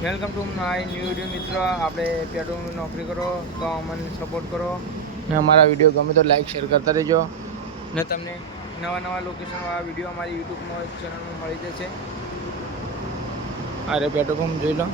Welcome to my new video. મિત્રો, આપણે પેટ્રોલની નોકરી કરો તો અમને સપોર્ટ કરો ને અમારા વિડીયો ગમે તો લાઈક શેર કરતા રહેજો ને તમને નવા લોકેશનવાળા વિડીયો અમારી યુટ્યુબમાં ચેનલમાં મળી જશે. અરે પેટ્રોલ પંપ જોઈ લો.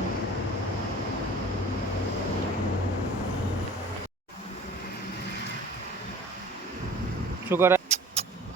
શું કરે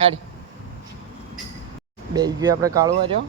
હેડ બે ગયું આપણે કાળું આવ્યો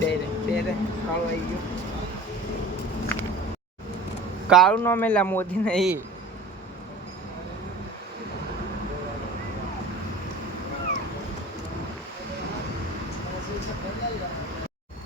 બે રે કાળું આવી ગયું. કાળું નો મેલા મોદી નહીં.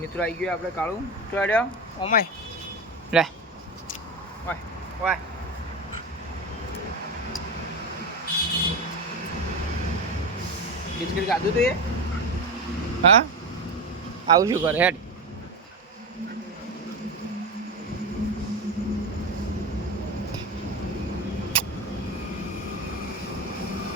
મિત્રો આવી ગયું આપણે કાળું ચડ્યો ઓમાય લે વાય વાય. બિસ્કિટ ખાધું તું એ? હા આવું શું કરે હેડ.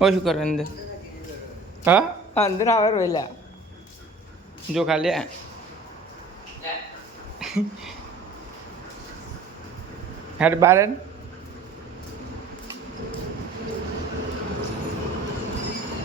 ઓ શું કરે અંદર? હા અંદર આવે રોયલા જો ખાલી હેડ બાર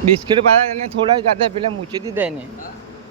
બિસ્કિટ પાડા એને થોડા ખાતા પેલા મૂચી દીધા એને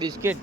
બિસ્કિટ.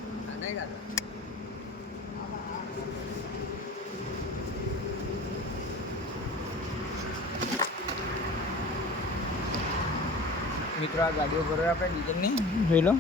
મિત્રો આ ગાડીઓ ભરો આપણે ડીઝલની જોઈ લો.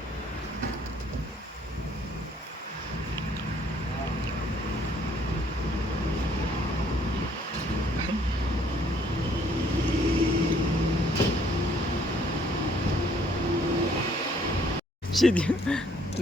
સીધી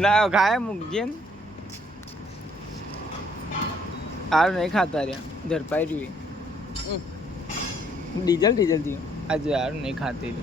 ના ગાય મૂકજે ને હારું નહીં ખાતા રહ્યા ઝડપાઈ રહ્યું ડીઝલ થયું આજે હારું નહીં ખાતી.